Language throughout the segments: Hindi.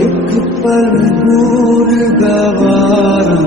एक पल दूर गवारा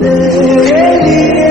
तेरे लिए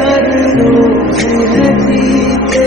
हर रोज है जीते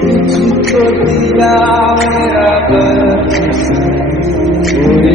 तुझको दिया मेरा बस कोई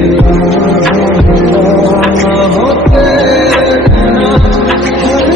हो तेरे बिना हर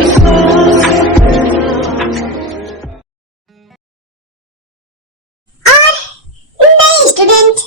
सांस स्टूडेंट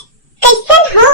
कैसन हो?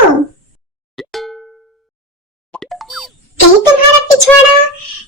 कहीं तुम्हारा पिछवाड़ा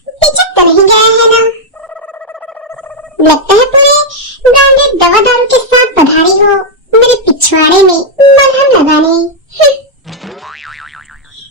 पिचक तो नहीं गया है ना? लगता है पूरे ब्रांडेड दवा दारू के साथ पधारी हो मेरे पिछवाड़े में मलहम लगाने।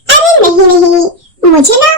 अरे नहीं, मुझे ना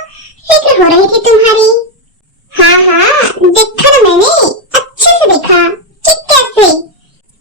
फिक्र हो रही थी तुम्हारी। हाँ, देखा ना मैंने, अच्छे से देखा कि कैसे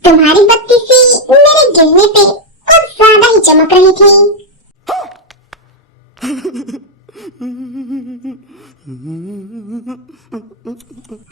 तुम्हारी बत्ती सी मेरे गिरने पे कुछ ज्यादा ही चमक रही थी।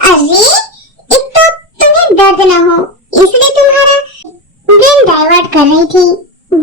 अरे एक तो तुम्हें दर्द ना हो इसलिए तुम्हारा ब्रेन डाइवर्ट कर रही थी,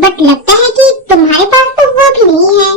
बट लगता है कि तुम्हारे पास तो वो भी नहीं है।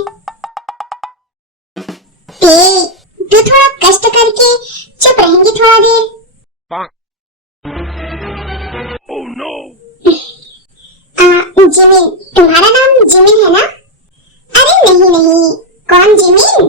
तो थोड़ा कष्ट करके चुप रहेंगी थोड़ा देर। जिमिन, तुम्हारा नाम जिमिन है ना? अरे नहीं, कौन जिमिन?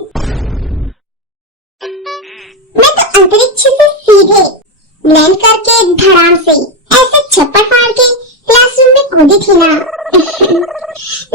मैं तो अंतरिक्ष से सीधे लैंड करके धड़ाम से ऐसे छप्पर फाड़ के क्लासरूम में कूदी थी ना।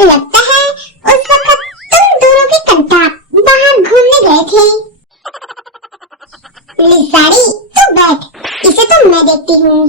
लगता है उस वक्त तुम दोनों के कंटाप बाहर घूमने गए थे। लिसारी तू बैठ, इसे तो मैं देखती हूँ।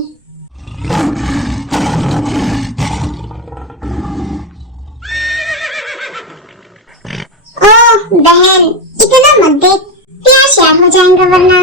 बहन इतना मत देख, प्यास याद हो जाएगा वरना।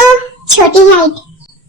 ओह छोटी हाइट,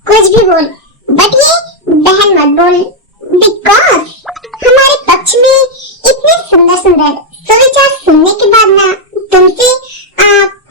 कुछ भी बोल, बट ये बहन मत बोल, बिकॉज हमारे पक्ष में इतने सुंदर सुविचार सुनने के बाद ना तुमसे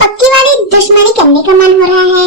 पक्की वाली दुश्मनी करने का मन हो रहा है।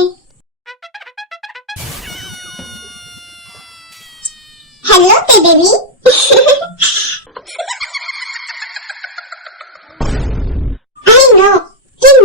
हेलो ते बेबी।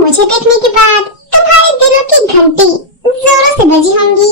मुझे देखने के बाद तुम्हारे दिलों की घंटी जोरों से बजी होंगी।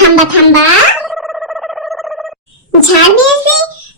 थम्बा झाड़ में ऐसे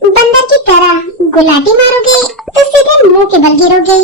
बंदर की तरह गुलाटी मारोगे तो सीधे मुंह के बल गिरोगे।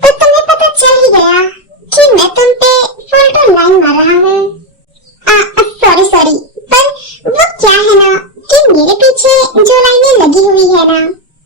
तो तुम्हें पता चल ही गया कि मैं तुम पे फुल टू लाइन मार रहा हूँ। सॉरी, पर वो क्या है ना कि मेरे पीछे जो लाइनें लगी हुई है ना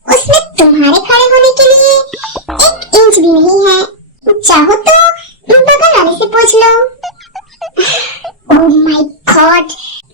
उसमें तुम्हारे खड़े होने के लिए 1 इंच भी नहीं है। चाहो तो बगल वाले से पूछ लो। ओह माय गॉड,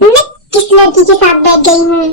मैं किस लड़की के साथ बैठ गई हूँ?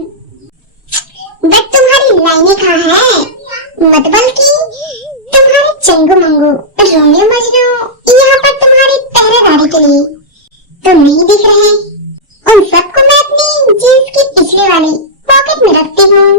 बट तुम्हारी लाइनें कहाँ है? मतलब कि तुम्हारे चंगू मंगू रोमियो मजनू यहाँ पर तुम्हारी पहरेदारी के लिए तो नहीं दिख रहे। उन सबको मैं अपनी जींस की पिछली वाली पॉकेट में रखती हूँ।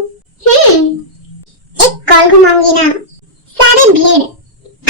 एक कॉल घुमाऊंगी ना, सारे भीड़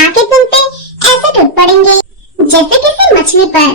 आके तुम पे ऐसे टूट पड़ेंगे जैसे किसी मछली पर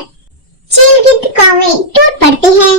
चील गिद्ध कौवे टूट पड़ते हैं।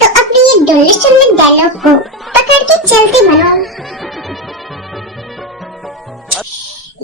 तो अपनी ये डोली चुन्नी डायलॉग को पकड़ के चलते बनो।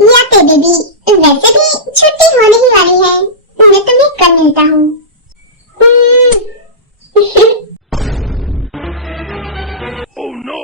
या ते बेबी, वैसे भी छुट्टी होने ही वाली है, मैं तुम्हें कल मिलता हूँ। Oh no!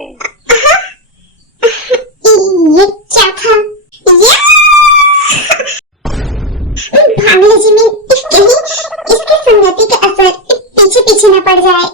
ये क्या था? भागले जिमिन, इसकी संगति का असर पीछे न पड़ जाए।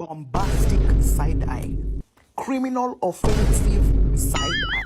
Bombastic side eye, criminal offensive side eye.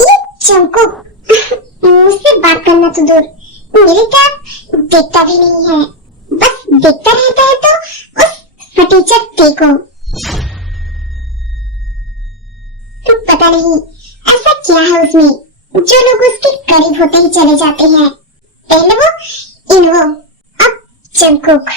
ये चंको, मुझसे बात करना तो दूर, मेरे तरफ देखता भी नहीं है, बस देखता रहता है तो उस फटीचर देखो। पता नहीं ऐसा क्या है उसमें जो लोग उसके करीब होते ही चले जाते हैं। पहले वो इन्वो, अब जंगकुक।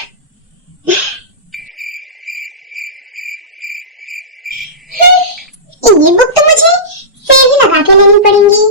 ये बुक तो मुझे सेल ही लगा के लेनी पड़ेंगी।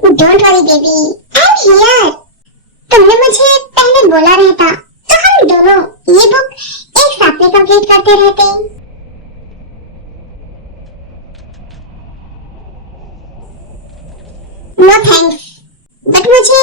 Don't worry baby, I am here. तुमने मुझे पहले बोला रहता तो हम दोनों ये बुक एक साथ में कंप्लीट करते रहते। नो थैंक्स, बट मुझे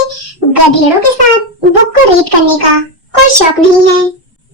गधेड़ों के साथ बुक को रीड करने का कोई शौक नहीं है,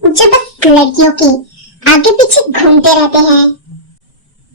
जो बस लड़कियों के आगे पीछे घूमते रहते हैं।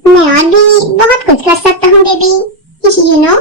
मैं और भी बहुत कुछ कर सकता हूँ बेबी, यू नो।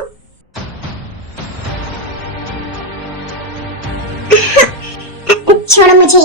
छोड़ो मुझे,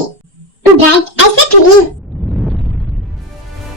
right I said to leave.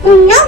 No,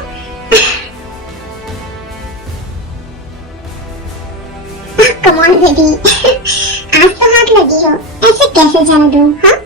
come on baby, आज तो हाथ लगी हो, ऐसे कैसे जाने दूं? हाँ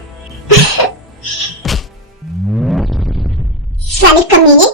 साले कमीने,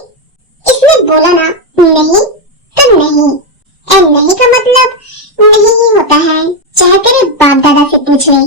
इसने बोला ना नहीं तो नहीं, और नहीं का मतलब नहीं ही होता है, चाहे तेरे बाप दादा से पूछ ले।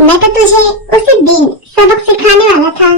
मैं तो तुझे उसी दिन सबक सिखाने वाला था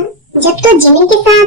जब तू जिमी के साथ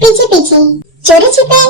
पीछे पीछे चोरी छिपे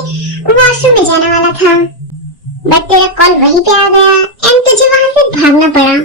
वॉशरूम में जाने वाला था, बट तेरा कॉल वहीं पे आ गया एंड तुझे वहां से भागना पड़ा।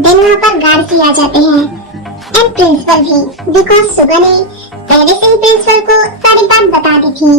दिन वहाँ पर गार्ड भी आ जाते हैं एंड प्रिंसिपल भी, बिकॉज सुगा ने पहले से ही प्रिंसिपल को सारी बात बता दी थी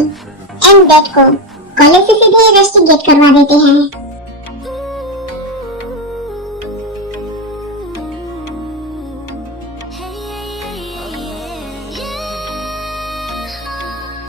एंड डेट को कॉलेज से सीधे इन्वेस्टिगेट करवा देते हैं।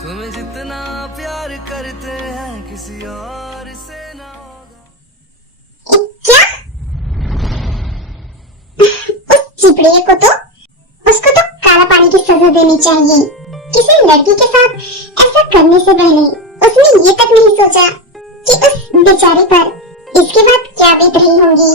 तुम्हें जितना प्यार करते हैं किसी और से ना होगा। क्या? उस चिपड़िए को तो उसको तो काला पानी की सजा देनी चाहिए। किसी लड़की के साथ ऐसा करने से पहले उसने ये तक नहीं सोचा कि उस बेचारे पर इसके बाद क्या बीत रही होंगी।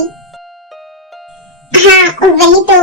हाँ वही तो,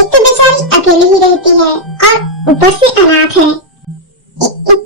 एक तो बेचारी अकेली ही रहती है और ऊपर से अनाथ है।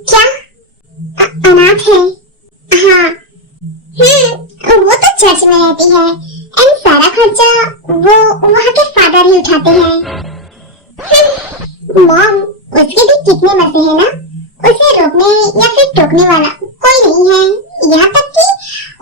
क्या? अनाथ है? हाँ, वो तो चर्च में रहती है एंड सारा खर्चा वो वहाँ के फादर ही उठाते हैं। मॉम, उसके भी कितने मजे हैं ना, उसे रोकने या फिर टोकने वाला कोई नहीं है, यहाँ तक कि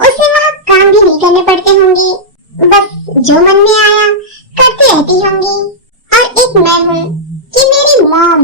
उसे वहाँ काम भी नहीं करने पड़ते होंगे, बस जो मन में आया करती रहती होंगी। और एक मैं हूँ कि मेरी मॉम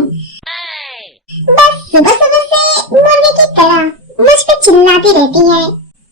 बस सुबह सुबह से मुर्गे की तरह मुझ पे चिल्लाती रहती है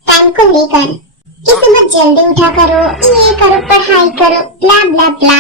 टाइम को लेकर कि सुबह जल्दी उठा करो, ये करो, पढ़ाई करो, ब्ला ब्ला ब्ला।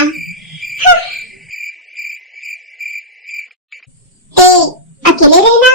अकेले रहना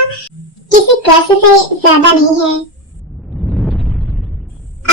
किसी कष्ट से ज्यादा नहीं है।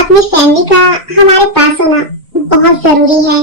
अपनी फैमिली का हमारे पास होना बहुत जरूरी है,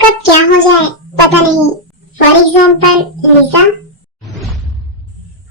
कब क्या हो जाए पता नहीं। फॉर एग्जाम्पल लिसा,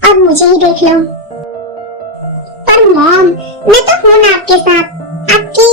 अब मुझे ही देख लो। पर मॉम, मैं तो हूँ ना आपके साथ, आपकी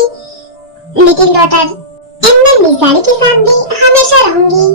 लिटिल डॉटर, एंड मैं लिसारी के साथ भी हमेशा रहूंगी।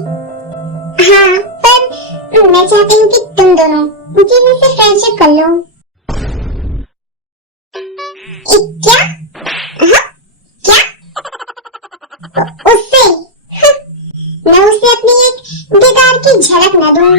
हाँ, पर मैं चाहती हूँ कि तुम दोनों जिमी से फ्रेंडशिप कर लो। क्या? हाँ? क्या? उससे? मैं उसे अपनी एक दीदार की झलक न दूं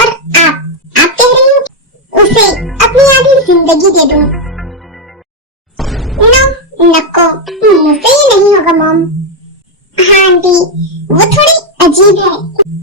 और आप कह रही हो उसे अपनी आधी जिंदगी दे दूं। नको, मुझसे ये नहीं होगा मॉम। हाँ आंटी, वो थोड़ी अजीब है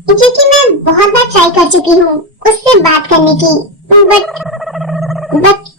क्योंकि मैं बहुत बार ट्राई कर चुकी हूँ उससे बात करने की, बट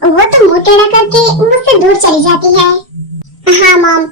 वो तो मुंह टेढ़ा करके मुझसे दूर चली जाती है। हाँ मॉम,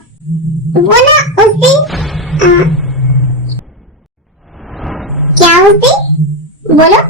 वो ना उस दिन क्या उस दिन बोलो।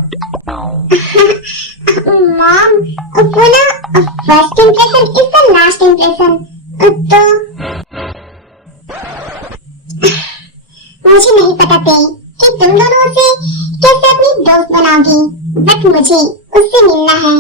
मॉम, वो ना first impression is the last impression, तो मुझे नहीं पता थे कि तुम दोनों से कैसे अपनी दोस्त बनाओगी, बट मुझे उससे मिलना है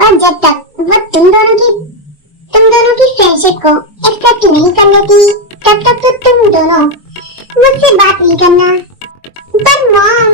और जब तक वो तुम दोनों की फ्रेंडशिप को एक्सेप्ट नहीं कर लेती तब तक तो तुम दोनों मुझसे बात नहीं करना। पर मॉम,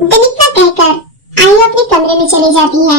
दिन इतना कहकर आई अपने कमरे में चली जाती है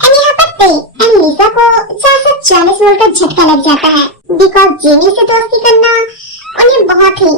एंड यहाँ पर ते एंड लिसा को बोलकर झटका लग जाता है, बिकॉज जेनी से दोस्ती करना उन्हें बहुत ही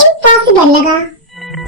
इम्पॉसिबल लगा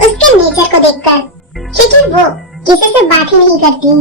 उसके नेचर को देखकर, क्योंकि वो किसी से बात ही नहीं करती।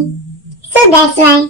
So that's why.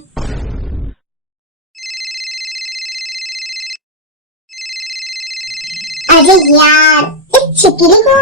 अरे यार, इस चिपकली को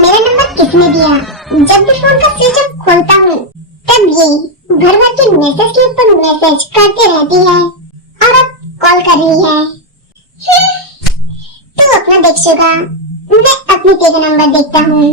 मेरा नंबर किसने दिया? जब भी फोन का स्विच ऑफ खोलता हूँ तब ये भर भर के मैसेज के ऊपर मैसेज करती रहती है और अब कॉल कर रही है। तू अपना देख चुका, मैं अपनी तेरा नंबर देखता हूँ।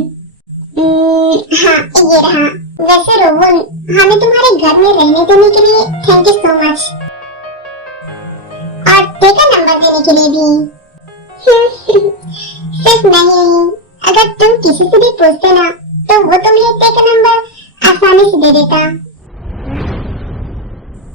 हाँ, ये रहा। वैसे रोहन, हमें तुम्हारे घर में रहने देने के लिए थैंक यू सो मच, और तेरा नंबर देने के लिए भी। सिर्फ नहीं, अगर तुम किसी से भी पूछते ना तो वो तुम्हें तेरा नंबर आसानी से दे देता,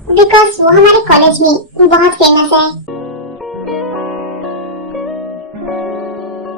बिकॉज वो हमारे कॉलेज में बहुत फेमस है।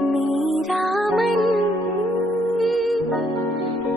मेरा मन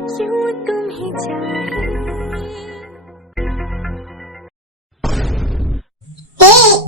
क्यों तुम्हें चाहे।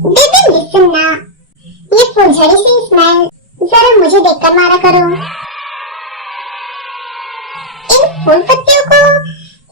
बेबी लिसन ना, ये फुलझड़ी सी स्माइल जरा मुझे देखकर मारा करो। इन फूल पत्तियों को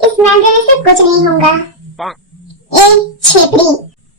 स्माइल देने से कुछ नहीं होगा। ए छेपड़ी,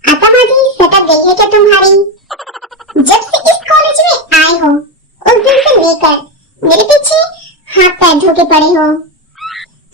आतामाजी सटक गई है क्या तुम्हारी? जब से इस कॉलेज में आए हो उस दिन से लेकर मेरे पीछे हाथ पैर धो के पड़े हो।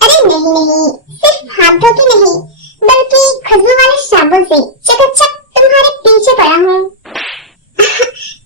अरे नहीं, सिर्फ हाथ धो के नहीं, बल्कि खुशबू वाले साबुन से चकाचक तुम्हारे पीछे पड़ा हूँ।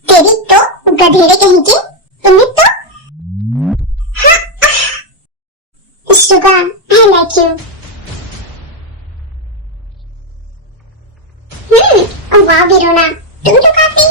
तेरी तो गधेड़े कहीं की, तुम्हें तो शुगर, आई लाइक यू। वाह वीरोना, तुम तो काफी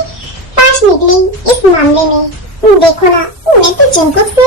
फास्ट निकली इस मामले में। देखो ना, मैं तो जंकुक से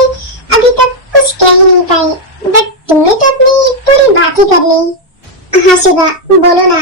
अभी तक कुछ कह ही नहीं पाई, बट तुमने तो अपनी पूरी बात ही कर ली। हाँ शुगर, बोलो ना।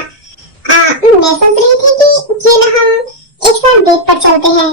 मैं सोच रही थी कि क्यों ना हम एक साथ डेट पर चलते हैं।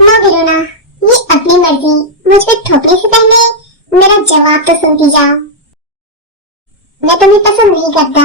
नो वीरोना, ये अपनी मर्जी, मुझ पे थोपने से पहले मेरा जवाब तो सुनती जाओ। मैं तुम्हें पसंद नहीं करता।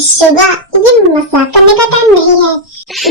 शुगर, ये मजाक करने का टाइम नहीं है।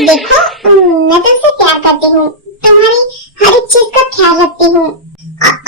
देखो, मैं तुमसे प्यार करती हूँ, तुम्हारी हर एक चीज का ख्याल रखती हूँ,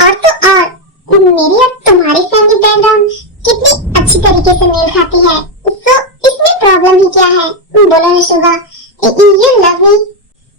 और तो और मेरी और तुम्हारी फैमिली बैकग्राउंड कितनी अच्छी तरीके से मेल खाती है, तो इसमें प्रॉब्लम ही क्या है? बोलो ना sugar, you love me.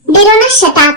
Verona shut up,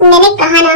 मैंने कहा ना।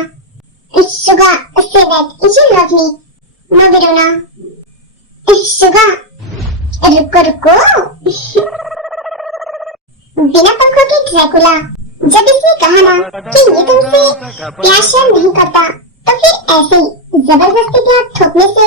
Sugar, say that you love me. No Verona. Sugar, रुको। बिना पंखों के ड्रैकुला, जब इसने कहा ना कि ये तुमसे प्यार शेयर नहीं करता, तो फिर ऐसे ही जबरदस्ती प्यार थोपने से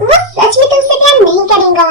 वो सच में तुमसे प्यार नहीं करेगा।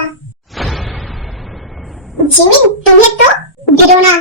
जिमी, तुम्हें तो वीरोना,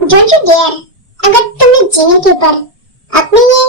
डोंट यू डेयर, अगर तुमने जिमी के ऊपर अपने ये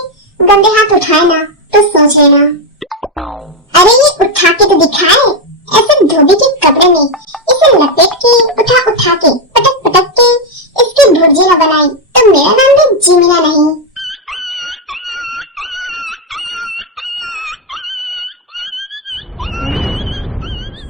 गंदे हाथ उठाए ना तो सोच लेना। अरे ये उठा के तो दिखाए, ऐसे धोबी के कपड़े में इसे लपेट के उठा के पटक के इसकी भुर्जी न बनाई तो मेरा नाम भी जिमिना नहीं।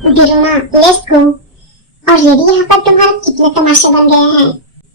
वीरोना, लेट्स गो। और रेडी, यहाँ पर तुम्हारे कितने तमाशे बन गए हैं।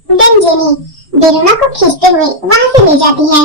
देन जेनी वीरोना को खींचते हुए वहाँ से ले जाती है।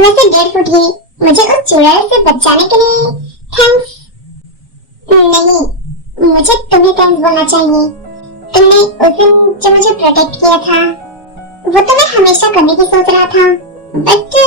वैसे 1.5 फुट ही मुझे उस चुड़ैल से बचाने के लिए थैंक्स नहीं, मुझे तुम्हें थैंक्स बोलना चाहिए। तुमने उस दिन जो मुझे प्रोटेक्ट किया था वो तो मैं हमेशा करने की सोच रहा था, बट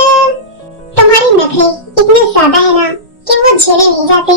तुम्हारी नखरे इतने ज्यादा है ना कि वो झेले नहीं जाते।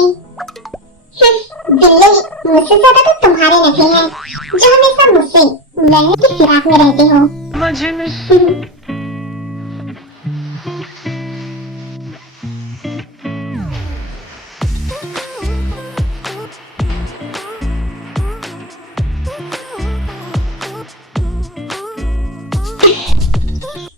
बिल्ली, मुझसे ज्यादा तो तुम्हारे नखरे हैं जो हमेशा मुझसे लड़ने की फिराक में रहते हो।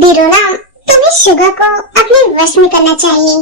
वीरोना, तुम्हें शुगर को अपने वश में करना चाहिए।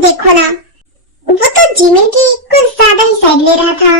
देखो ना, वो तो जिमी की कुछ ज्यादा ही साइड ले रहा था।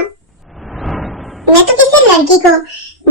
मैं तो किसी लड़की को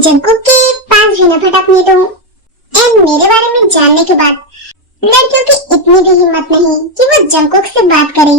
जंकुक के पास भी न फटकने दूं। एंड मेरे बारे में जानने के बाद लड़कियों की इतनी भी हिम्मत नहीं कि वो जंकुक से बात करे,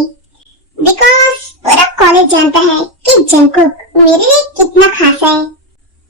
बिकॉज पूरा कॉलेज जानता है कि जंगकुक मेरे लिए कितना खास है।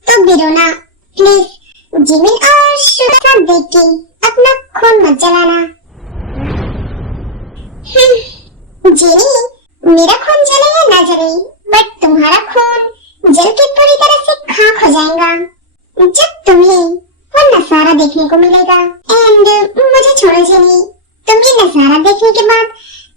तो बिरोना प्लीज जिमिन और शुरा का देख के अपना खून मत जलाना। जिनी, मेरा खून जले या ना जले, बट तुम्हारा खून जल के पूरी तरह से खाक हो जाएगा जब तुम्हें वो नजारा देखने को मिलेगा। एंड मुझे छोड़ो जिनी, तुम ये नजारा देखने के बाद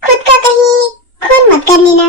खुद का कहीं खून मत कर लेना।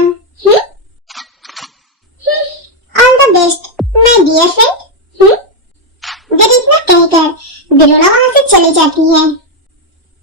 All the best my dear friend. देर इतना कहकर बिरोना वहां से चली जाती है।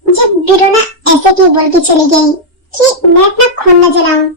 जब बिरोना ऐसे क्यों बोल के चली गई कि मैं अपना खून न जलाऊं।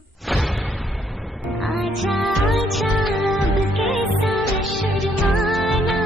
आजा आजा अब कैसा शर्माना,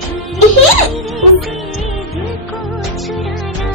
धीरे धीरे से दिल को चुराना,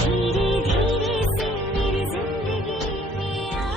धीरे धीरे से मेरी जिंदगी में आ।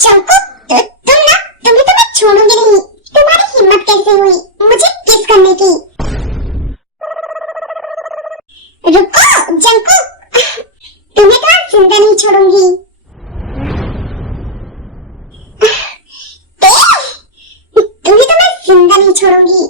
जंगकुक, तुम्हें तो मैं छोड़ूंगी नहीं। तुम्हारी हिम्मत कैसे हुई मुझे किस करने की? रुको जंगकुक, तुम्हें तो आज जिंदा नहीं छोड़ूंगी। तुम्हें तो मैं जिंदा नहीं छोड़ूंगी।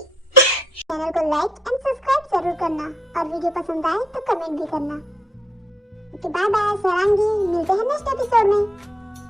चैनल को लाइक एंड सब्सक्राइब जरूर करना और वीडियो पसंद आए तो कमेंट भी करना। बाय बाय सरांगी, मिलते हैं नेक्स्ट एपिसोड में।